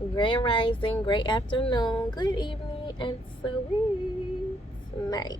Grand rising, great afternoon, good evening, and sweet night.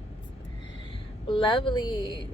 Lovely.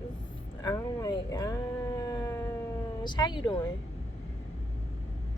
Oh my gosh. How you doing?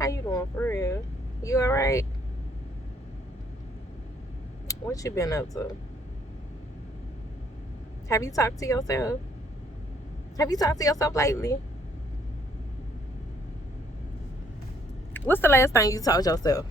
How you doing for real? You alright? What you been up to? Have you talked to yourself? Have you talked to yourself lately? What's the last time you told yourself?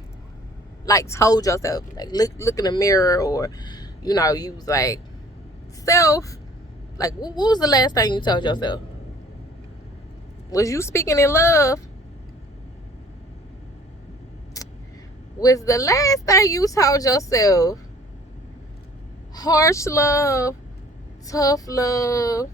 Like told yourself. Like look in the mirror, or you was like, self. Like what was the last time you told yourself? Was you speaking in love? Was the last time you told yourself harsh love, tough love,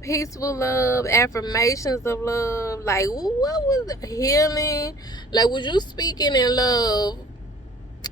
peaceful love, affirmations of love? Like, what was the healing? Like, was you speaking in love?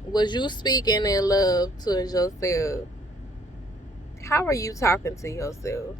Was you speaking in love towards yourself? How are you talking to yourself?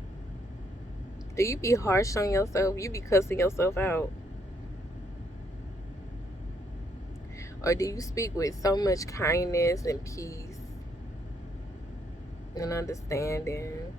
Do you be harsh on yourself? You be cussing yourself out? Or do you speak with so much kindness and peace and understanding?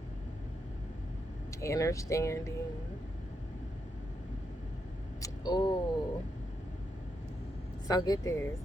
Understanding. Oh, so get this.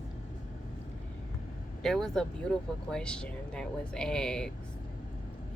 There was a beautiful question that was asked,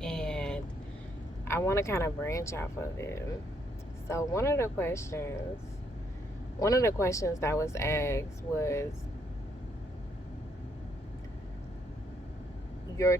and I want to kind of branch off of it. So one of the questions that was asked was your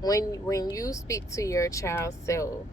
when you speak to your child self,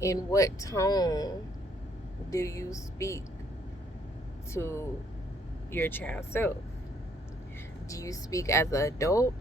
in what tone do you speak to your child self? Do you speak as an adult,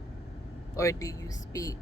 or do you speak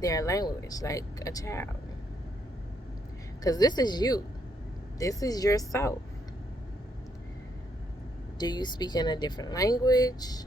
their language like a child? Because this is you. This is yourself. Do you speak in a different language?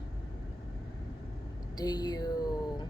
Do you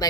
how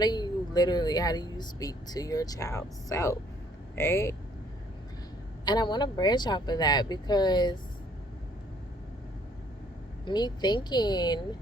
do you speak to your child self, right? And I want to branch off of that because me thinking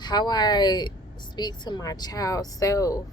how I speak to my child self,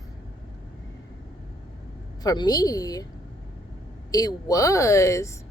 for me, it was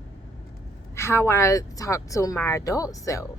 how I talk to my adult self.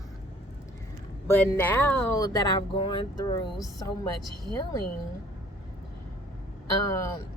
But now that I've gone through so much healing,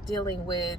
dealing with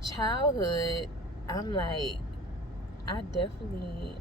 childhood, I'm like, I definitely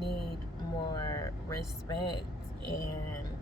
need more respect and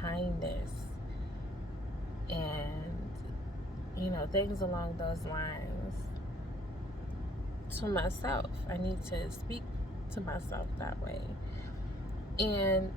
kindness and things along those lines to myself. I need to speak to myself that way. And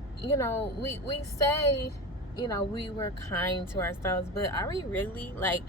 we say we were kind to ourselves, but are we really? Like,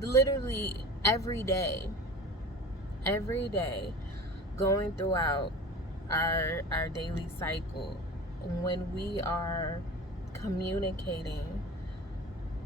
literally every day going throughout our daily cycle, when we are communicating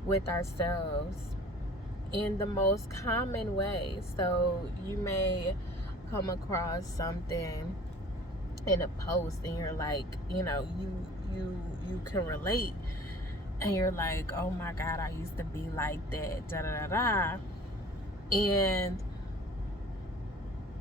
with ourselves in the most common way. So you may come across something in a post and you're like, you can relate, and you're like, oh my god, I used to be like that, da da da da. And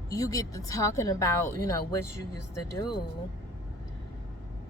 you get to talking about what you used to do.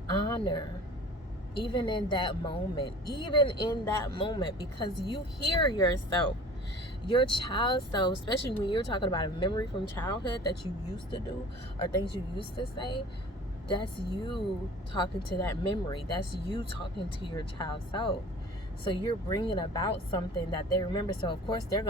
Honor, even in that moment, because you hear yourself, your child self, especially when you're talking about a memory from childhood that you used to do or things you used to say. That's you talking to that memory. That's you talking to your child self. So you're bringing about something that they remember. So of course your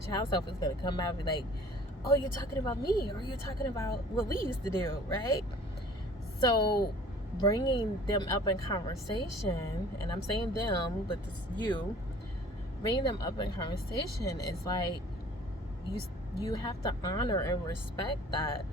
child self is gonna come out and be like, oh, you're talking about me, or you're talking about what we used to do, right? So bringing them up in conversation, and I'm saying them, but it's you, bringing them up in conversation is like, you have to honor and respect that.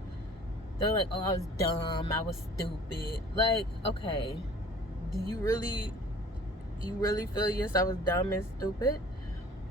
They're like, oh, I was dumb, I was stupid. Like, okay, do you really feel yourself as dumb and stupid?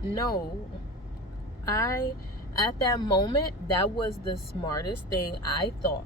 No. At that moment, that was the smartest thing I thought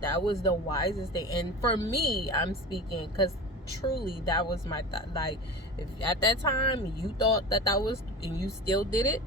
That was the wisest thing. And for me, I'm speaking because truly that was my thought. Like, if at that time you thought that was, and you still did it,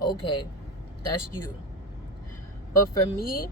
okay, that's you. But for me,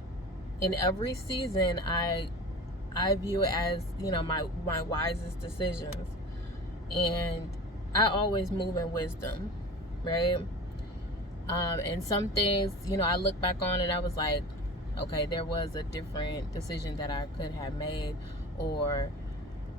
in every season, I view it as, my wisest decisions. And I always move in wisdom, right? And some things, I look back on and I was like, okay, there was a different decision that I could have made. Or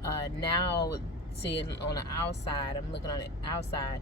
now, seeing on the outside, I'm looking on the outside,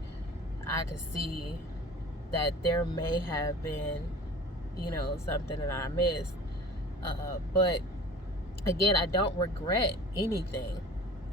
I could see that there may have been, something that I missed. But again, I don't regret anything.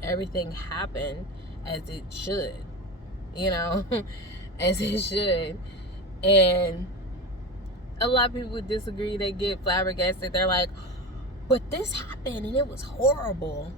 Everything happened as it should, as it should. And a lot of people would disagree. They get flabbergasted. They're like, but this happened and it was horrible.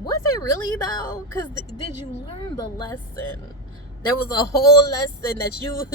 Was it really though? Because did you learn the lesson? There was a whole lesson that you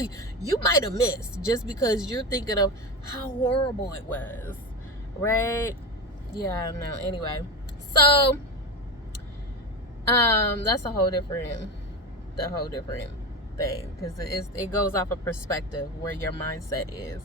might have missed just because you're thinking of how horrible it was, right? Yeah, no. Anyway, so that's a whole different thing, because it goes off of perspective where your mindset is.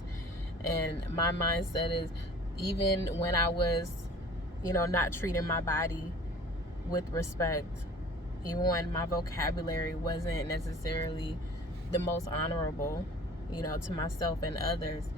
And my mindset is, even when I was, not treating my body with respect, even when my vocabulary wasn't necessarily the most honorable, to myself and others,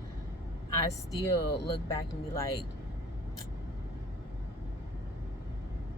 I still look back and be like,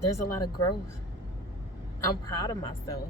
there's a lot of growth. I'm proud of myself.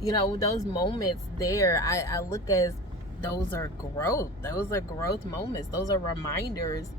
Those moments there, I look as those are growth. Those are growth moments. Those are reminders.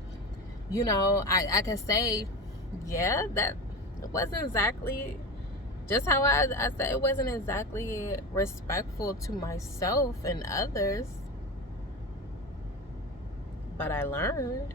I can say, yeah, that wasn't exactly just how I said, it wasn't exactly respectful to myself and others. But I learned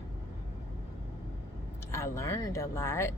a lot.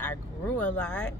I grew a lot.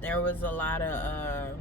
There was a lot of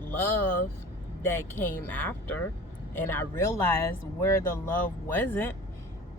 love that came after, and I realized where the love wasn't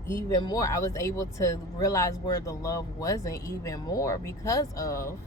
even more. I was able to realize where the love wasn't even more because of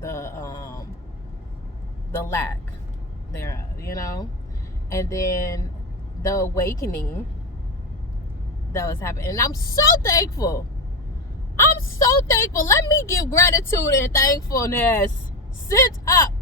the lack thereof, and then the awakening that was happening. And I'm so thankful. Let me give gratitude and thankfulness sent up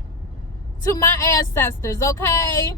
to my ancestors, okay?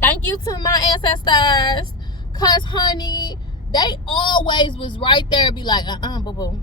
Thank you to my ancestors. Cause honey, they always was right there, be like, boo-boo.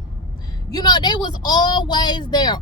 They was always there.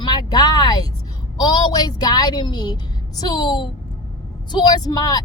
My guides, always guiding me towards my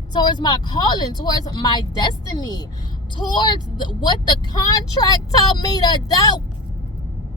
calling, towards my destiny, towards what the contract told me to do.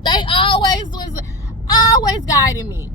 They always guiding me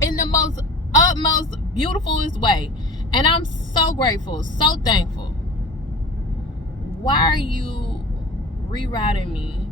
in the most utmost beautifulest way. And I'm so grateful, so thankful. Why are you rerouting me?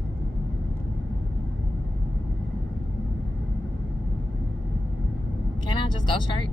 Can I just go straight?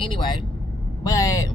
Anyway, but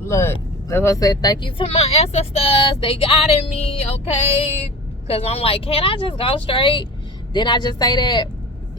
look, as I said, thank you to my ancestors. They guided me, okay? Because I'm like, can I just go straight? Didn't I just say that?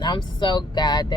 I'm so glad.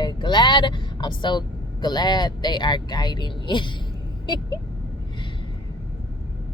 I'm so glad they are guiding me.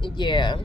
Yeah.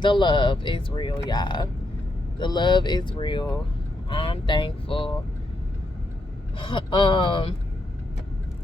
The love is real, y'all. The love is real. I'm thankful.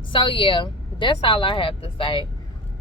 So yeah, that's all I have to say.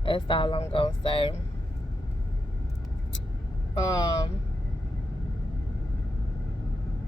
That's all I'm gonna say.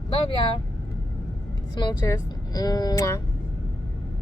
Love y'all. Smooches. Mwah.